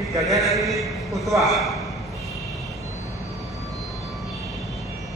श्री गजेंद्र कुशवाहा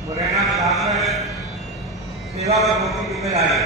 मुरैना विभाग में सेवा प्रमुख की जिम्मेदारी,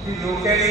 श्री लोकेश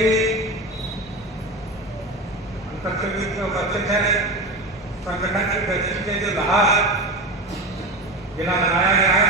अंतर्गत में उपस्थित है। संगठन की दृष्टि से जो लाहौर जिला बनाया गया है,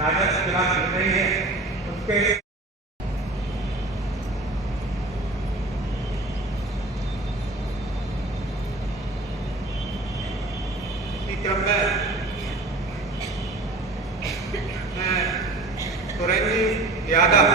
राजस्व जिला बन रही है, उसके क्रम में सुरेंद्र यादव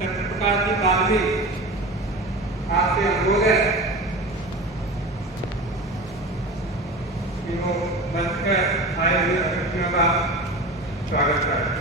प्रकार की बात भी आपसे अनुरोध है कि वो मंच पर आए हुए अतिथियों का स्वागत करें।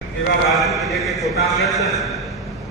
सेवा भारती जिले के छोटा अध्यक्ष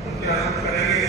उनके अनुरोध करेंगे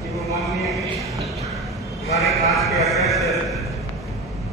कि वो माननीय हमारे क्लास के अध्यक्ष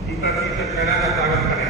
दीपक जी से पहला का स्वागत करें।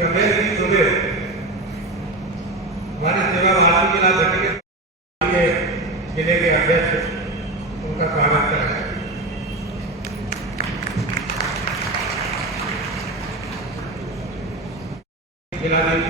रमेश जी दुबे हमारे सेवा भारती जिला घटक के जिले के अध्यक्ष, उनका स्वागत करें। जिलाधीश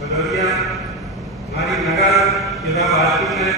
भदौरिया हमारी नगर सेवा भारती में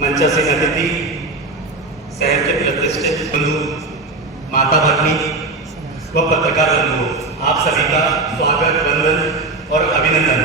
मंचासीन अतिथि, शहर के प्रतिष्ठित बंधु, माता भगिनी व पत्रकार बंधुओं, आप सभी का स्वागत, वंदन और अभिनंदन।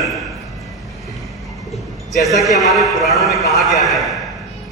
जैसा कि हमारे पुराणों में कहा गया है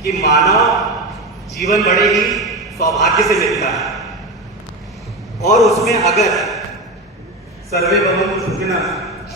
कि मानव जीवन बड़े ही सौभाग्य से मिलता है और उसमें अगर सर्वे भवन्तु सुखिनः,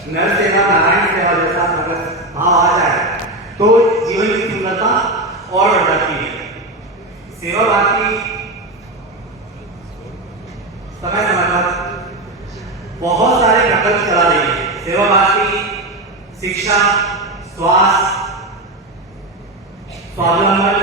नर सेवा नारायण सेवा जैसा अगर भाव आ जाए तो जीवन की सुंदरता और बढ़ जाती है। सेवा भारती समय समय पर बहुत सारे प्रकल्प चला रही है। सेवा भारती शिक्षा, स्वास्थ्य, स्वावलंबन,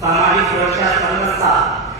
सामाजिक सुरक्षा, समरसता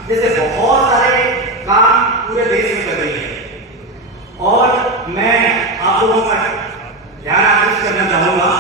जैसे बहुत सारे काम पूरे देश में कर रही है और मैं आप लोगों का ध्यान आकर्षित करना चाहूंगा।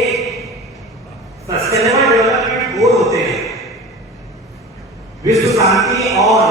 एक सस्टेनेबल डेवलपमेंट गोल होते हैं, विश्व शांति और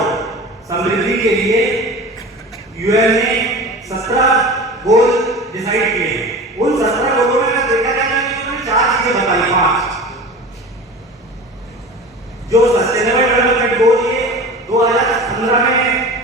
समृद्धि के लिए यूएन ने 17 गोल डिसाइड किए हैं। उन 17 गोलों में अगर देखा जाए तो उन्होंने 4 चीजें बताई, 5 जो सस्टेनेबल डेवलपमेंट गोल ये 2015 में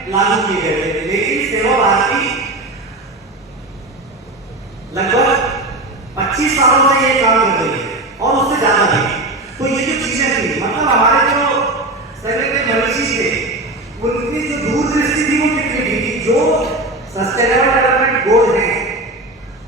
लागू किए गए थे, लेकिन सेवा भारती लगभग 25 सालों से ये काम कर रही है और उससे ज्यादा भी। तो ये जो चीजें थी, मतलब हमारे जो सेक्रेटरी मनीषी थे, उनकी जो दूरदृष्टि थी वो कितनी थी, जो सस्टेनेबल डेवलपमेंट गोल है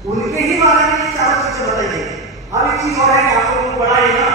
उनके ही बारे में ये 4 चीजें बताई गई। अब एक चीज और है कि आप लोगों को पढ़ा है ना,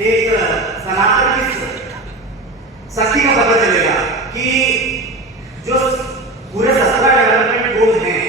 एक सनातन की शक्ति का पता चलेगा कि जो पूरे 17 डेवलपमेंट गोल हैं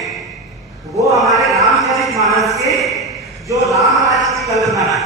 वो हमारे रामचरितमानस के जो राम राज्य की कल्पना है,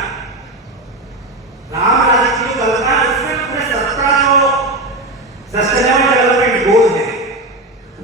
राम राज्य की जो कल्पना है उसमें पूरे 17 जो सस्टेनेबल डेवलपमेंट गोल है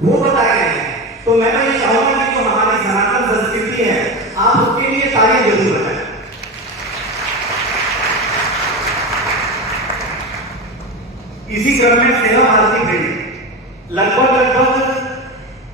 वो बताए गए हैं। तो मैं ये चाहूंगा कि जो हमारी सनातन संस्कृति है आप उसके लिए तारीफ जरूर बताएं। इसी क्रम में सेवा भारती भीड़ लगभग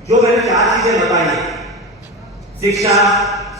जो मैंने 4 चीजें बताई, शिक्षा,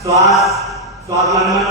स्वास्थ्य, स्वावलंबन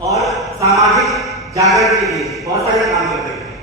और सामाजिक जागरण के लिए बहुत सारे काम कर रहे हैं।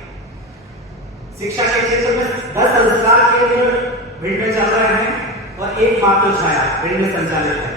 शिक्षा के क्षेत्र में 10 संस्कार केंद्र भिंड में चल रहे हैं और एक मातृ छाया भिंड में संचालित है।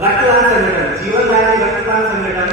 रक्तदान संगठन, जीवनदायी रक्तदान संगठन,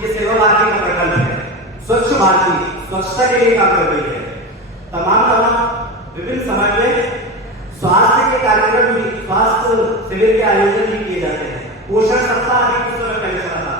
ये सेवा भारती का प्रकल्प है। स्वच्छ भारती, स्वच्छता के लिए काम कर रही है। तमाम विभिन्न समय में स्वास्थ्य के कार्यक्रम भी, स्वास्थ्य शिविर के आयोजन भी किए जाते हैं। पोषण सप्ताह भी कुछ समय पहले चला था।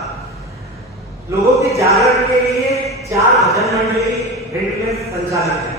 लोगों के जागरण के लिए 4 भजन मंडली भिंड में संचालित है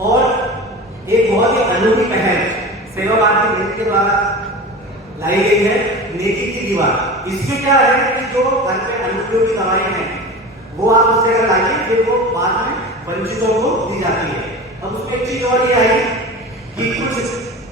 और एक बहुत ही अनूठी पहल सेवा भारती भिंड के द्वारा लाई गई है, नेकी की दीवार। इसमें क्या है कि जो घर पे अनुपयोगी दवाएं हैं वो आप उस जगह लाइए, फिर वो बाद में वंचितों को दी जाती है। अब उसमें एक चीज और ये आई कि कुछ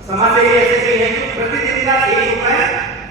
समाजसेवी ऐसे भी हैं कि प्रतिदिन का 1 रुपए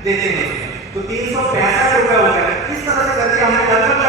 देते हैं, तो 365 रुपए हो गया। इस तरह से करके हमने लगभग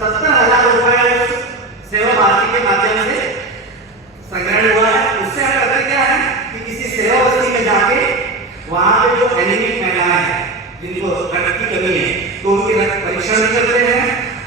70,000 रुपए सेवा भारती के माध्यम से संग्रहण हुआ है। उससे हम करते क्या है कि किसी सेवा बस्ती में जाके वहां पे जो एनीमिक महिलाएं हैं जिनको रक्त की कमी है, तो उनके रक्त परीक्षण भी करते हैं,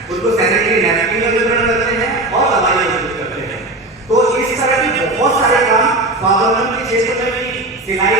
उनको सैनिटरी नैपकिन का वितरण करते हैं और दवाइयां वितरित करते हैं। तो इस तरह के बहुत सारे काम स्वावलंबन के क्षेत्र में भी सिलाई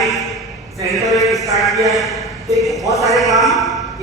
सेंटर एक स्टार्ट किया है। तो बहुत सारे काम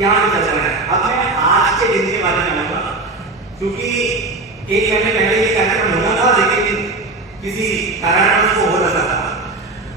यहाँ पे चल रहे हैं। अब मैं आज के दिन के बारे में बताऊंगा, क्योंकि 1 महीने पहले ये कार्यक्रम होना था लेकिन किसी कारणवश वो हो ना सका।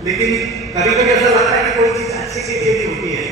लेकिन कभी कभी ऐसा लगता है कि कोई चीज अच्छी के लिए भी होती है।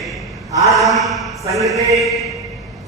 आज हम संघ के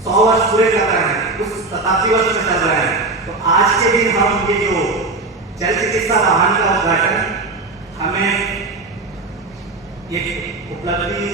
100 वर्ष पूरे कर रहे हैं, उस शताब्दी वर्ष में चल रहे हैं। तो आज के दिन हम ये जो जल चिकित्सा वाहन का उद्घाटन हमें ये उपलब्धि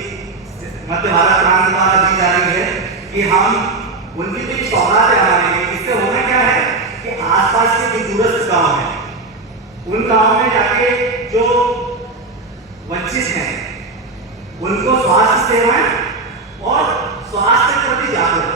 मध्य भारत प्रांत द्वारा दी जा रही है कि हम उनकी भी सौगात है हमारे लिए। इससे होना क्या है कि आसपास के जो दूरस्थ गांव हैं उन गांवों में जाके जो वंचित हैं उनको स्वास्थ्य सेवाएं और स्वास्थ्य के प्रति जागरूक।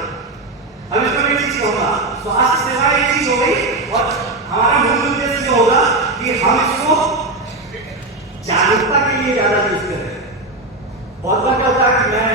अब इसमें एक चीज होगा, स्वास्थ्य सेवा एक चीज हो गई और हमारा मूल उद्देश्य ये होगा कि हम इसको जागरूकता के लिए ज्यादा यूज करें। बहुत बार क्या होता है कि मैं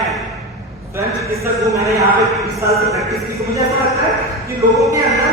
स्वयं चिकित्सक हूं, मैंने यहाँ पे 20 साल से प्रैक्टिस की, तो मुझे ऐसा लगता है कि लोगों के अंदर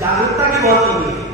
जागरूकता की बहुत कमी है।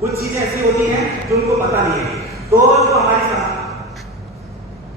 कुछ चीजें ऐसी होती हैं जो उनको पता नहीं है। तो जो हमारी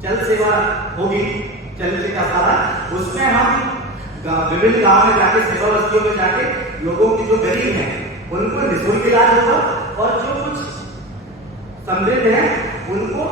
जल सेवा होगी, जल का सारा, उसमें हम विभिन्न गांव में जाके, सेवा बस्तियों में जाके लोगों की जो गरीब हैं उनको निःशुल्क इलाज होगा और जो कुछ समृद्ध है उनको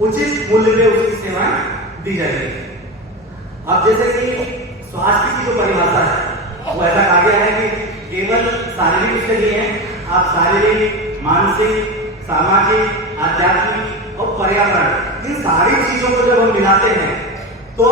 उचित मूल्य में उसकी सेवाएं दी जाएगी। अब जैसे कि स्वास्थ्य की जो परिभाषा है वो ऐसा कहा गया है कि केवल शारीरिक उसके लिए है, आप शारीरिक, मानसिक, सामाजिक, आध्यात्मिक और पर्यावरण, इन सारी चीजों को जब हम मिलाते हैं तो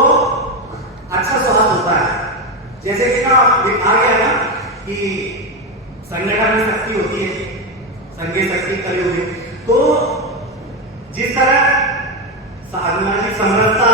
अच्छा स्वास्थ्य होता है। जैसे कि ना आ गया ना कि संगठन में शक्ति होती है, संघीय शक्ति करी हुई, तो जिस तरह सामाजिक समरसता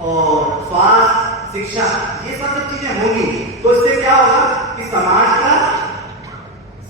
और स्वास्थ्य, शिक्षा, ये सब चीजें होंगी तो इससे क्या होगा कि समाज का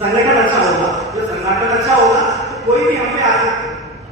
संगठन अच्छा होगा। जो संगठन अच्छा होगा तो कोई भी हम पे आके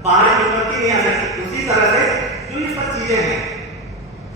बाहर विपत्ति नहीं आ सकती। उसी तरह से जो ये सब चीजें हैं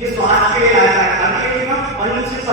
ये स्वास्थ्य के लिए आता है। अभी एक हम अनुचित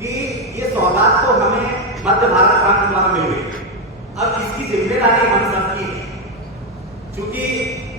कि ये सौगात तो हमें मध्य भारत प्रांत द्वारा मिल गई। अब इसकी जिम्मेदारी हम सबकी है, क्योंकि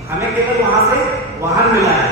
हमें केवल वहां से वाहन मिला है,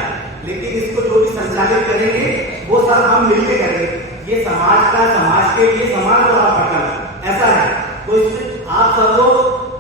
लेकिन इसको जो भी संचालित करेंगे वो सब हम मिलकर करेंगे। ये समाज का, समाज के लिए समाज द्वारा पकड़ ऐसा है। तो इसमें आप सब लोग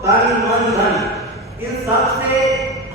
तन मन धन इन सब से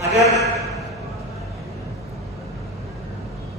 अगर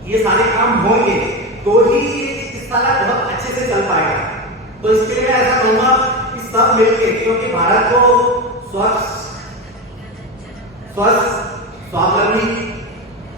ये सारे काम होंगे तो ही इस तरह बहुत अच्छे से चल पाएगा। तो इसके लिए ऐसा कहूंगा कि सब मिलके, क्योंकि भारत को स्वच्छ, स्वावलंबी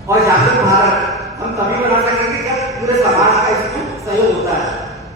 और जागरूक भारत हम तभी बना सकेंगे जब पूरे समाज का इसमें सहयोग होता है।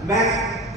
मैं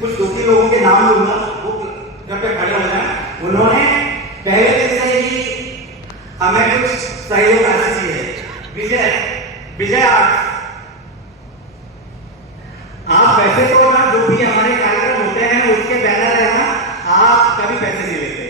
कुछ 2-3 लोगों के नाम लूंगा, वो जब पे खड़े हो जाए। उन्होंने पहले दिन से ही हमें कुछ सहयोग राशि दी है। विजय आप वैसे तो हमारे कार्यक्रम होते हैं उसके बैनर है ना, आप कभी पैसे नहीं लेते।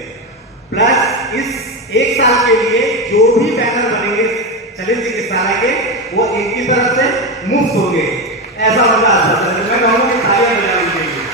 प्लस इस 1 साल के लिए जो भी बैनर बनेंगे चलित चिकित्सालय के, वो इनकी तरफ से मुफ्त होंगे। ऐसा होगा आश्वासन, मैं कहूँगा कि तालियां बजाओ इनके लिए।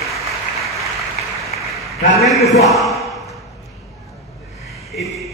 धर्मेंद्र कुशवाहा,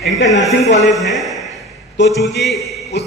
इनका नर्सिंग कॉलेज है, तो चूंकि उस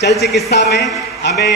चल चिकित्सा में हमें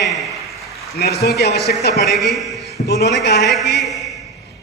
नर्सों की आवश्यकता पड़ेगी, तो उन्होंने कहा है कि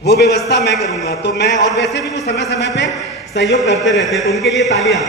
वो व्यवस्था मैं करूंगा। तो मैं, और वैसे भी वो समय समय पे सहयोग करते रहते हैं, तो उनके लिए तालियां।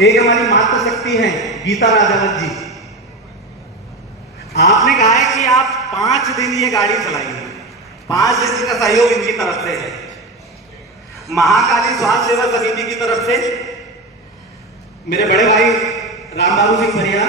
एक हमारी मातृशक्ति है गीता राजावत जी, आपने कहा है कि आप 5 दिन ये गाड़ी चलाएंगे, 5 दिन का सहयोग इनकी तरफ से है। महाकाली स्वास्थ्य सेवा समिति की तरफ से मेरे बड़े भाई रामबाबू सिंह परिया,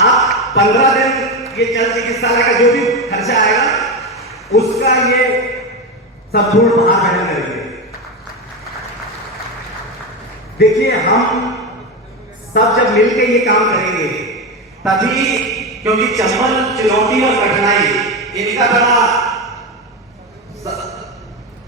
आप 15 दिन ये चल चिकित्सालय का जो भी खर्चा आएगा उसका ये संपूर्ण भार वहन करेंगे। देखिए, हम सब जब मिलकर ये काम करेंगे तभी, क्योंकि चंबल चुनौती और कठिनाई इनका बड़ा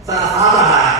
साथ रहा है।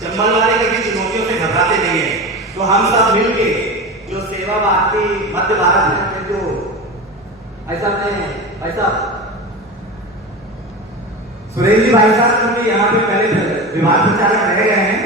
चंबल वाले कभी चुनौतियों से घबराते नहीं है। तो हम सब मिलके जो सेवा भारती मध्य भारत में जो ऐसा भाई साहब सुरेंद्र भाई साहब, क्योंकि यहाँ पे पहले विभाग प्रचारक रह गए हैं,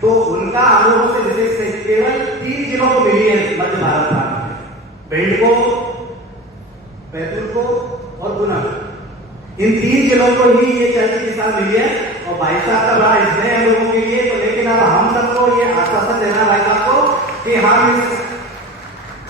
तो उनका अनुभव से विशेष केवल 3 जिलों को मिली है मध्य भारत में, भिंड को, बैतूल को और गुना। इन 3 जिलों को ही ये चल चिकित्सा मिली है। और भाई साहब का बड़ा स्नेह है लोगों के लिए। तो लेकिन अब हम सबको ये आश्वासन देना भाई साहब को कि हम इस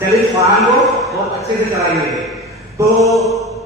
चलित वाहन को बहुत अच्छे से चलाएंगे। तो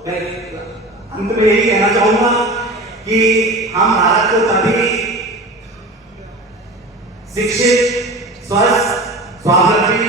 मैं अंत में यही कहना चाहूंगा कि हम भारत को तभी शिक्षित, स्वस्थ, स्वावलंबी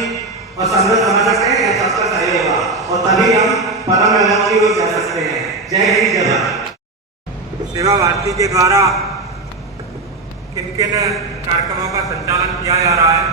और समृद्ध बना सकते हैं या सबका सहयोग होगा, और तभी हम परम वैभव की ओर जा सकते हैं। जय हिंद, जय भारत। सेवा भारती के द्वारा किन किन कार्यक्रमों का संचालन किया जा रहा है,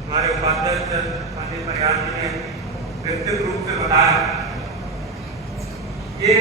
हमारे उपाध्यक्ष अनिल परिहार जी ने विस्तृत रूप से बताया। ये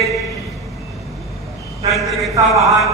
चल चिकित्सा वाहन